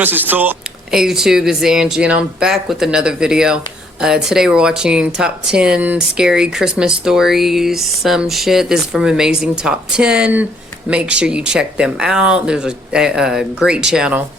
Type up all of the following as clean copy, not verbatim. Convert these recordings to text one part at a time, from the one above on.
Christmas is thought... Hey YouTube, this is Angie and I'm back with another video. Today we're watching top 10 scary Christmas stories, some shit. This is from Amazing Top 10. Make sure you check them out. There's a great channel.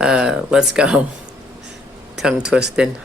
Let's go. Tongue twisted.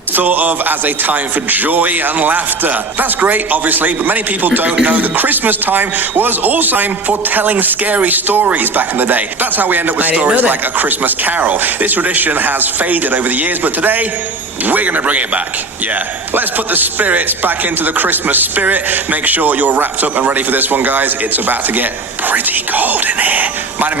Thought of as a time for joy and laughter. That's great, obviously, but many people don't know that Christmas time was also time for telling scary stories back in the day. That's how we end up with stories like A Christmas Carol. This tradition has faded over the years, but today, we're going to bring it back. Yeah. Let's put the spirits back into the Christmas spirit. Make sure you're wrapped up and ready for this one, guys. It's about to get pretty cold in here. My name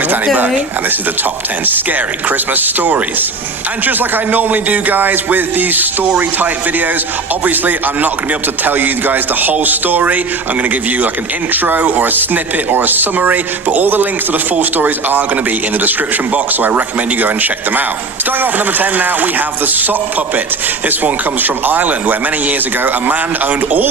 is Danny Burke, and this is the top 10 scary Christmas stories. And just like I normally do, guys, with these story type videos, obviously I'm not going to be able to tell you guys the whole story. I'm going to give you like an intro or a snippet or a summary, but all the links to the full stories are going to be in the description box, so I recommend you go and check them out. Starting off at number 10 now, we have the sock puppet. This one comes from Ireland, where many years ago a man owned all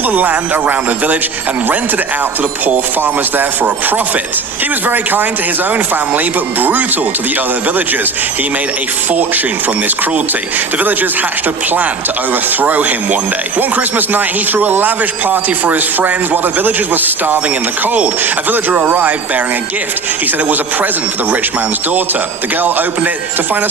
the land around a village and rented it out to the poor farmers there for a profit. He was very kind to his own family but brutal to the other villagers. He made a fortune from this cruelty. The villagers hatched a plan to overthrow him one day. One Christmas night, he threw a lavish party for his friends while the villagers were starving in the cold. A villager arrived bearing a gift. He said it was a present for the rich man's daughter. The girl opened it to find a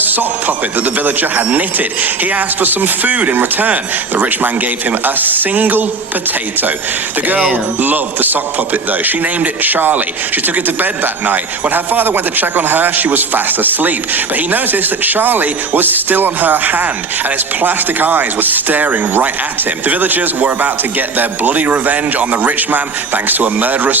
sock puppet that the villager had knitted. He asked for some food in return. The rich man gave him a single potato. The girl loved the sock puppet though. She named it Charlie. She took it to bed that night. When her father went to check on her, she was fast asleep. But he noticed that Charlie was still on her hand and its plastic eyes were staring right at him. The villagers were about to get their bloody revenge on the rich man thanks to a murderous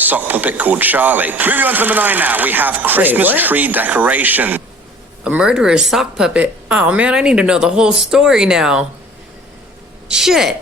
sock puppet called Charlie. Moving on to number 9 now, we have Christmas tree decoration. A murderous sock puppet? Oh man, I need to know the whole story now. Shit.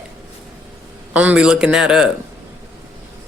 I'm gonna be looking that up.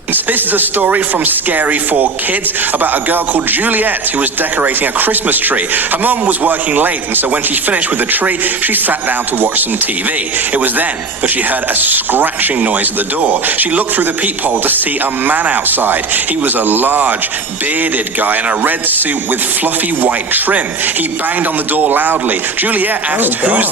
This is a story from Scary for Kids about a girl called Juliet who was decorating a Christmas tree. Her mum was working late, and so when she finished with the tree, she sat down to watch some TV. It was then that she heard a scratching noise at the door. She looked through the peephole to see a man outside. He was a large, bearded guy in a red suit with fluffy white trim. He banged on the door loudly. Juliet asked, "Who's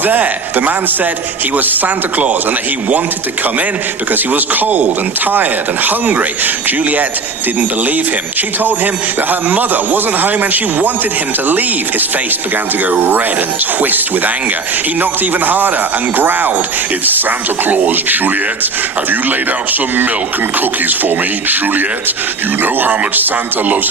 there?" The man said he was Santa Claus and that he wanted to come in because he was cold and tired and hungry. Juliet didn't believe him. She told him that her mother wasn't home and she wanted him to leave. His face began to go red and twist with anger. He knocked even harder and growled, "It's Santa Claus, Juliet. Have you laid out some milk and cookies for me, Juliet? You know how much Santa loves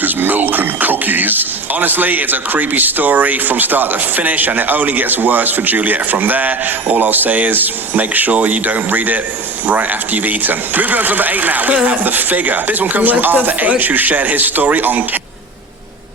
his milk and cookies." Honestly, it's a creepy story from start to finish, and it only gets worse for Juliet from there. All I'll say is make sure you don't read it right after you've eaten. Moving on to number 8 now, we have the figure. This one comes from Arthur H, who shared his story on...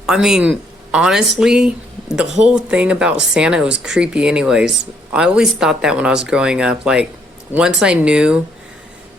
I mean, honestly, the whole thing about Santa was creepy anyways. I always thought that when I was growing up. Like, once I knew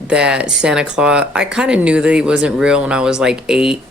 that Santa Claus... I kind of knew that he wasn't real when I was like 8.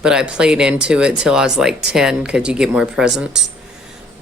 But I played into it till I was like 10 because you get more presents.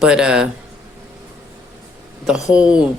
But the whole...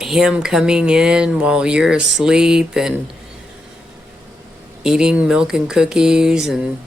him coming in while you're asleep and eating milk and cookies and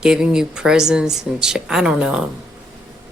giving you presents and I don't know.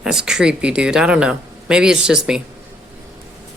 That's creepy, dude. I don't know. Maybe it's just me.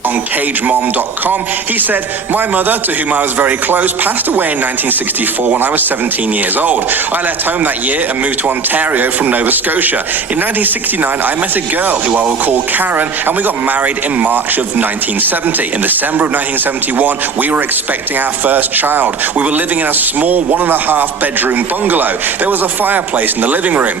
On cagemom.com, he said, "My mother, to whom I was very close, passed away in 1964 when I was 17 years old. I left home that year and moved to Ontario from Nova Scotia. In 1969, I met a girl who I will call Karen, and we got married in March of 1970. In December of 1971, we were expecting our first child. We were living in a small 1.5 bedroom bungalow. There was a fireplace in the living room.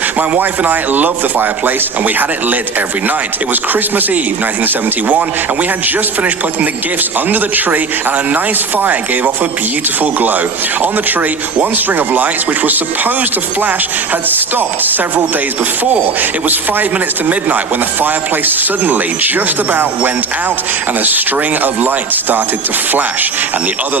My wife and I loved the fireplace, and we had it lit every night. It was Christmas Eve, 1971, and we had just finished putting the gifts under the tree, and a nice fire gave off a beautiful glow. On the tree, one string of lights, which was supposed to flash, had stopped several days before. It was 5 minutes to midnight when the fireplace suddenly just about went out, and a string of lights started to flash, and the other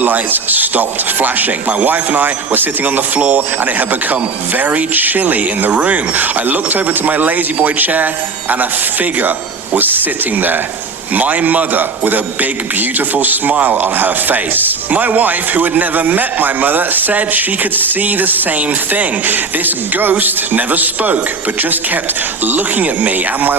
lights stopped flashing. My wife and I were sitting on the floor, and it had become very chilly in the room. I looked over to my lazy boy chair, and a figure was sitting there. My mother, with a big, beautiful smile on her face. My wife, who had never met my mother, said she could see the same thing. This ghost never spoke, but just kept looking at me and my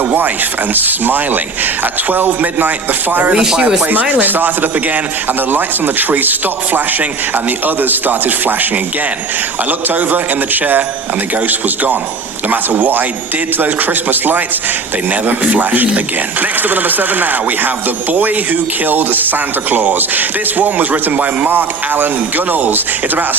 wife and smiling. At 12 midnight, the fire in the fireplace started up again, and the lights on the tree stopped flashing, and the others started flashing again. I looked over in the chair, and the ghost was gone. No matter what I did to those Christmas lights, they never flashed again. Next up at number 7 now, we have The Boy Who Killed Santa Claus. This one was written by Mark Allen Gunnels. It's about a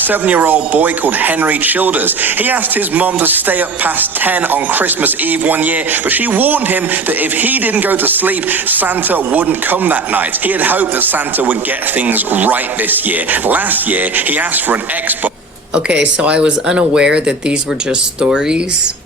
7-year-old boy called Henry Childers. He asked his mom to stay up past 10 on Christmas Eve one year, but she warned him that if he didn't go to sleep, Santa wouldn't come that night. He had hoped that Santa would get things right this year. Last year, he asked for an Xbox. Okay, so I was unaware that these were just stories.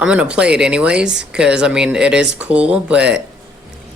I'm gonna play it anyways, because I mean it is cool, but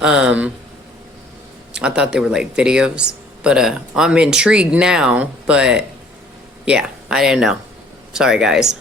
I thought they were like videos. But I'm intrigued now, but yeah, I didn't know. Sorry guys.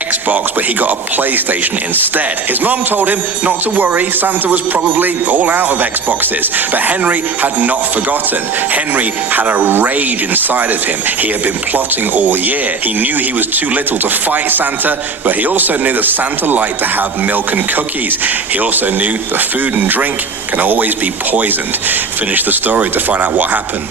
Xbox, but he got a PlayStation instead. His mom told him not to worry, Santa was probably all out of Xboxes. But Henry had not forgotten. Henry had a rage inside of him. He had been plotting all year. He knew he was too little to fight Santa, but he also knew that Santa liked to have milk and cookies. He also knew that food and drink can always be poisoned. Finish the story to find out what happened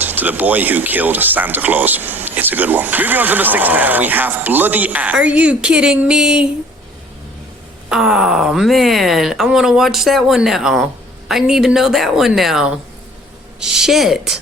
to the boy who killed Santa Claus. It's a good one. Moving on to number 6 now, we have Bloody Axe. Are you kidding me? Oh man, I want to watch that one now. I need to know that one now. Shit.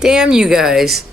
Damn you guys.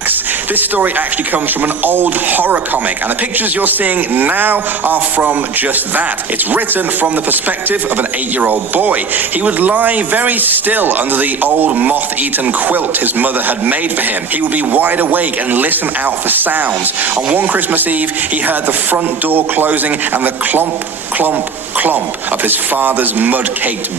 This story actually comes from an old horror comic, and the pictures you're seeing now are from just that. It's written from the perspective of an 8-year-old boy. He would lie very still under the old moth-eaten quilt his mother had made for him. He would be wide awake and listen out for sounds. On one Christmas Eve, he heard the front door closing and the clomp, clomp, clomp of his father's mud-caked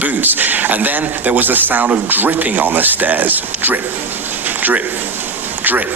boots. And then there was the sound of dripping on the stairs. Drip, drip, drip.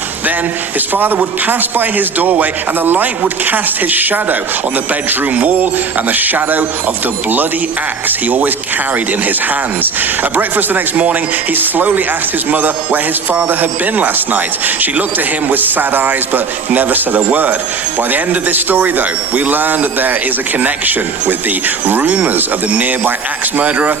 Then his father would pass by his doorway and the light would cast his shadow on the bedroom wall and the shadow of the bloody axe he always carried in his hands. At breakfast the next morning, he slowly asked his mother where his father had been last night. She looked at him with sad eyes but never said a word. By the end of this story, though, we learn that there is a connection with the rumors of the nearby axe murderer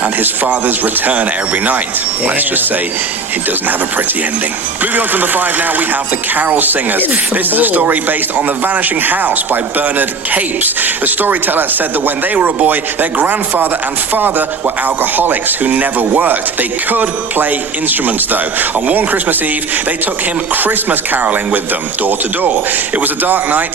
and his father's return every night. Yeah. Let's just say it doesn't have a pretty ending. Moving on to number 5 now, we have The Carol Singers. This is a story based on The Vanishing House by Bernard Capes. The storyteller said that when they were a boy, their grandfather and father were alcoholics who never worked. They could play instruments, though. On one Christmas Eve, they took him Christmas caroling with them, door to door. It was a dark night,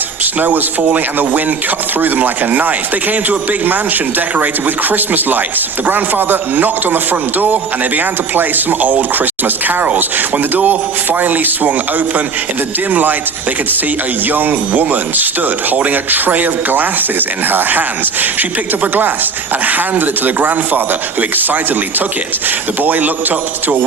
snow was falling, and the wind cut through them like a knife. They came to a big mansion decorated with Christmas lights. The grandfather knocked on the front door, and they began to play some old Christmas carols. When the door finally swung open, in the dim light, they could see a young woman stood holding a tray of glasses in her hands. She picked up a glass and handed it to the grandfather, who excitedly took it. The boy looked up to a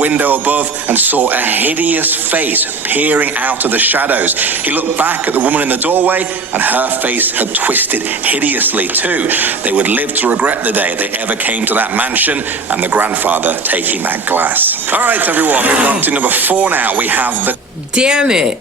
window above and saw a hideous face peering out of the shadows. He looked back at the woman in the doorway, and her face had twisted hideously too. They would live to regret the day they ever came to that mansion and the grandfather taking that glass. All right, everyone, moving on to number 4 now. We have the... Damn it.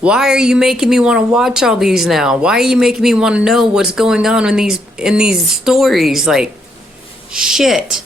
Why are you making me want to watch all these now? Why are you making me want to know what's going on in these stories? Like, shit.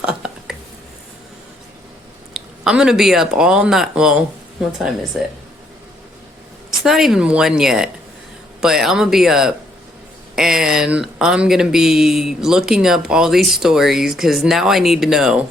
Fuck. I'm going to be up all night. Well, what time is it? It's not even 1 yet. But I'm going to be up. And I'm going to be looking up all these stories because now I need to know.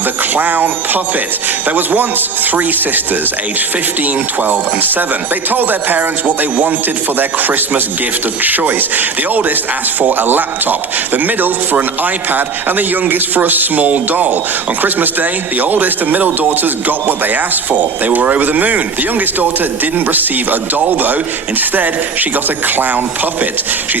The clown puppet. There was once 3 sisters, aged 15, 12, and 7. They told their parents what they wanted for their Christmas gift of choice. The oldest asked for a laptop, the middle for an iPad, and the youngest for a small doll. On Christmas Day, the oldest and middle daughters got what they asked for. They were over the moon. The youngest daughter didn't receive a doll, though. Instead, she got a clown puppet. She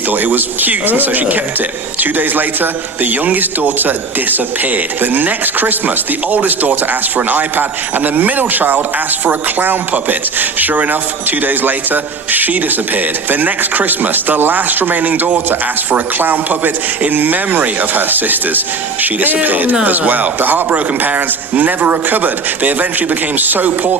thought it was cute, and so she kept it. 2 days later, the youngest daughter disappeared. The next Christmas Christmas, the oldest daughter asked for an iPad, and the middle child asked for a clown puppet. Sure enough, 2 days later, she disappeared. The next Christmas, the last remaining daughter asked for a clown puppet in memory of her sisters. She disappeared as well. The heartbroken parents never recovered. They eventually became so poor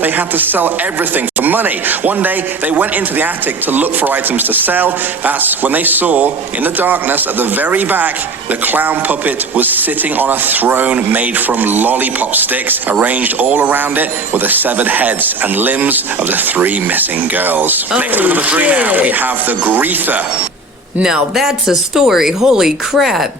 they had to sell everything for money. One day, they went into the attic to look for items to sell. That's when they saw, in the darkness at the very back, the clown puppet was sitting on a throne made from lollipop sticks. Arranged all around it were the severed heads and limbs of the 3 missing girls. Next to number 3 now, we have the Griefer. Now that's a story. Holy crap.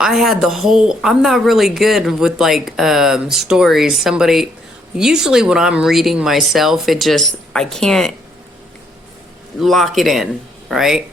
I had the whole... I'm not really good with, like, stories. Usually when I'm reading myself, I can't lock it in, right?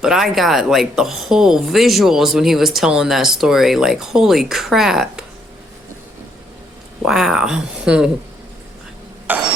But I got, like, the whole visuals when he was telling that story. Like, holy crap. Wow.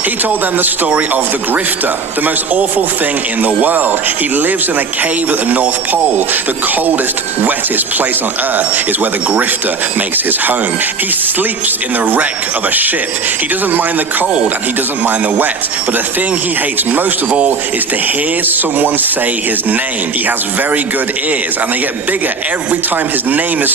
He told them the story of the Grifter, the most awful thing in the world. He lives in a cave at the North Pole. The coldest, wettest place on Earth is where the Grifter makes his home. He sleeps in the wreck of a ship. He doesn't mind the cold and he doesn't mind the wet. But the thing he hates most of all is to hear someone say his name. He has very good ears and they get bigger every time his name is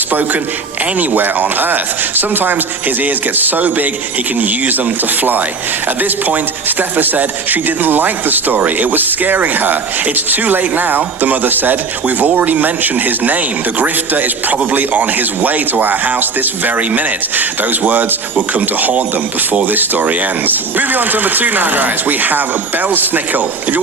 spoken anywhere on Earth. Sometimes his ears get so big he can use them to fly. At this point, Steffa said she didn't like the story. It was scaring her. It's too late now, the mother said. We've already mentioned his name. The Grifter is probably on his way to our house this very minute. Those words will come to haunt them before this story ends. Moving on to number 2 now, guys. We have BELSNICKEL. If you're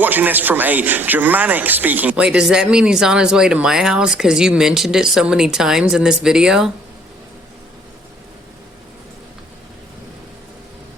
watching this from a Germanic-speaking... Wait, does that mean he's on his way to my house? Because you mentioned it so many times in this video?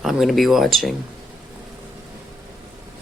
I'm going to be watching.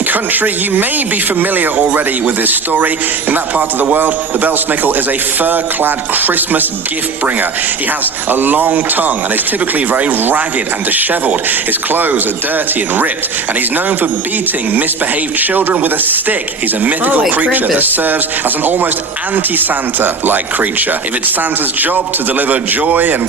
Country, you may be familiar already with this story. In that part of the world, the BELSNICKEL is a fur-clad Christmas gift bringer. He has a long tongue and is typically very ragged and disheveled. His clothes are dirty and ripped, and he's known for beating misbehaved children with a stick. He's a mythical creature that serves as an almost anti-Santa-like creature. If it's Santa's job to deliver joy and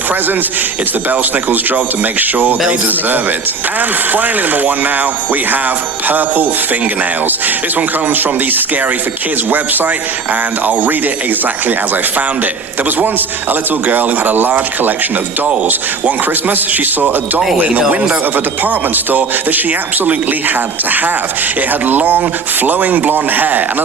presents, it's the BELSNICKEL's job to make sure they deserve it. And finally, number 1 now, we have purple fingernails. This one comes from the Scary for Kids website, and I'll read it exactly as I found it. There was once a little girl who had a large collection of dolls. One Christmas, she saw a doll in the window of a department store that she absolutely had to have. It had long, flowing blonde hair and a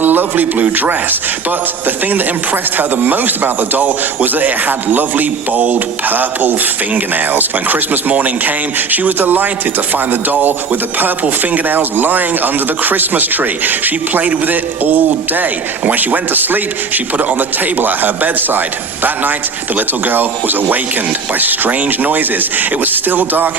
lovely blue dress. But the thing that impressed her the most about the doll was that it had lovely, bold, purple fingernails. When Christmas morning came, she was delighted to find the doll with the purple fingernails lying under the Christmas tree. She played with it all day, and when she went to sleep, she put it on the table at her bedside. That night, the little girl was awakened by strange noises. It was still dark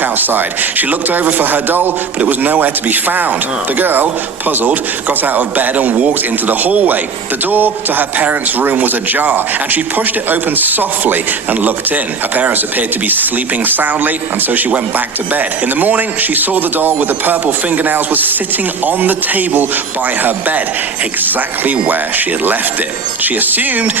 outside. She looked over for her doll, but it was nowhere to be found. The girl, puzzled, got out of bed and walked into the hallway. The door to her parents' room was ajar, and she pushed it open softly and looked in. Her parents appeared to be sleeping soundly, and so she went back to bed. In the morning, she saw the doll with the purple fingernails was sitting on the table by her bed, exactly where she had left it. She assumed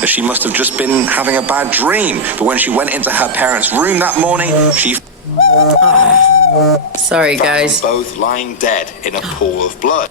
that she must have just been having a bad dream, but when she went into her parents' room that morning, she Sorry, guys. found them both lying dead in a pool of blood.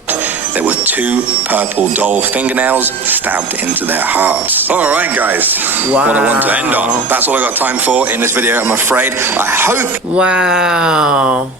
There were 2 purple doll fingernails stabbed into their hearts. All right, guys. Wow. What I want to end on. That's all I got time for in this video, I'm afraid. I hope... Wow.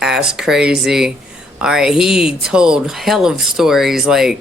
That's crazy. All right, he told hell of stories, like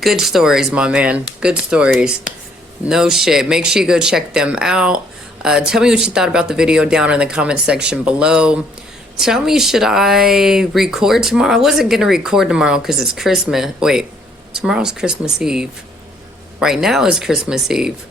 good stories, my man. Good stories. No shit. Make sure you go check them out. Tell me what you thought about the video down in the comment section below. Tell me, should I record tomorrow? I wasn't going to record tomorrow because it's Christmas. Wait, tomorrow's Christmas Eve. Right now is Christmas Eve.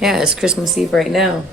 Yeah, it's Christmas Eve right now.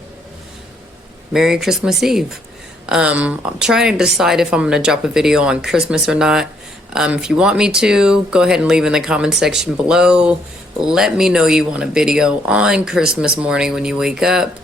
Merry Christmas Eve. I'm trying to decide if I'm going to drop a video on Christmas or not. If you want me to, go ahead and leave in the comment section below. Let me know you want a video on Christmas morning when you wake up.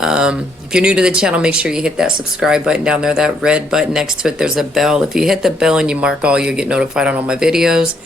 If you're new to the channel, make sure you hit that subscribe button down there, that red button next to it. There's a bell. If you hit the bell and you mark all, you'll get notified on all my videos.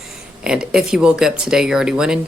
And if you woke up today, you're already winning.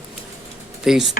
Peace.